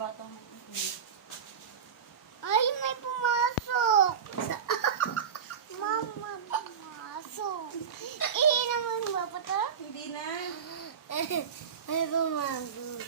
batang Ay, may pumasok. Mama, pumasok. Naman ba pa to? Hindi na. Ay, pumasok.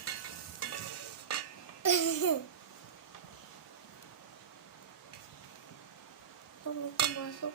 May pumasok.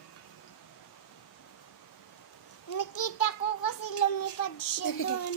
Nakita ko kasi lumipad siya doon.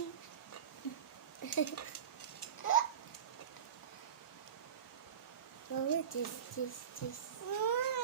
Mami, tis.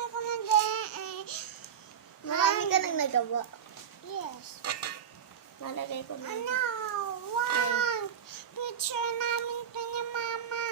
Ako marami ka nang nagawa. Yes. Malagay ko na. Ano? Wow! Picture namin to ni Mama.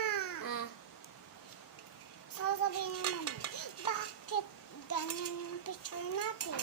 Sasabihin ni Mama, bakit ganyan yung picture natin?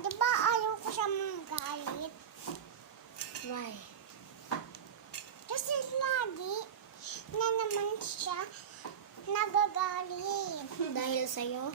Diba ayaw ko siya magalit? Why? Kasi lagi na naman siya nagagalit. Dahil sa'yo?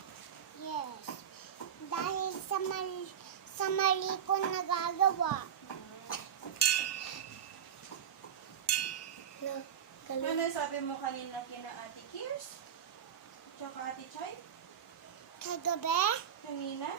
Yes. Dahil sa mali ko nagagawa. Look, Ano sabi mo kanina kina Ate Kirs? Tsaka Ate Chay? Kagabi? Kanina?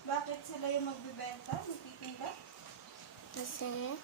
Bakit sila yung magbibenta? Magtitinda? Kasi?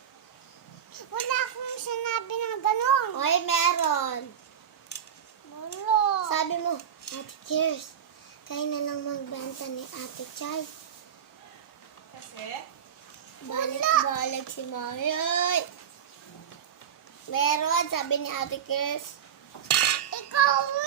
Wala akong sinabi na gano'n. Ay, meron. Wala. Sabi mo, Ate Kirs, kayo na lang magbenta ni Ate Chay. Kasi? Balik si Mami. Ay! Meron, sabi ni Ate Kirs. Ikaw na.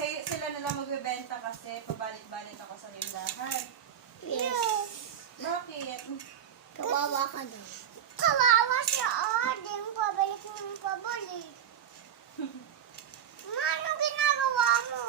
Sila na lang magbibenta kasi pabalik-balik ako sa lindahan. Yes. Bakit? Kawawa ka daw. Kawawa siya, Ading. Pabalik ng pabalik. Ano ginagawa mo?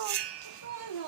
Ano?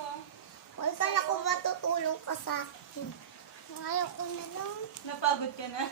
Huwag ka na kung matutulong ka sa akin. Ayaw ko na lang. Napagod ka na?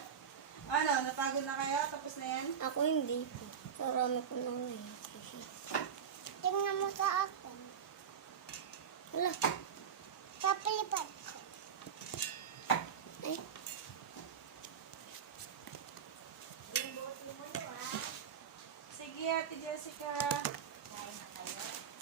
Ano? Napagod na kaya? Tapos na yan? Ako hindi po. Sarami ko na ngayon. Tingnan mo sa akin. Wala. Papalipad ko. Ay. Sige, Ate Jessica.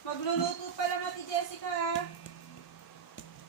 Magluluto pa lang, Ate Jessica.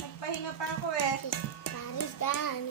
Nagpahinga pa ako eh. Paris daan.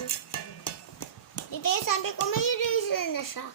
Dito yung sabi ko may eraser na siya.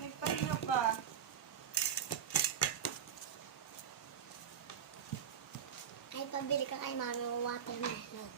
Nagpahinga pa. Ay, pabili ka kay Mami ng watermelon.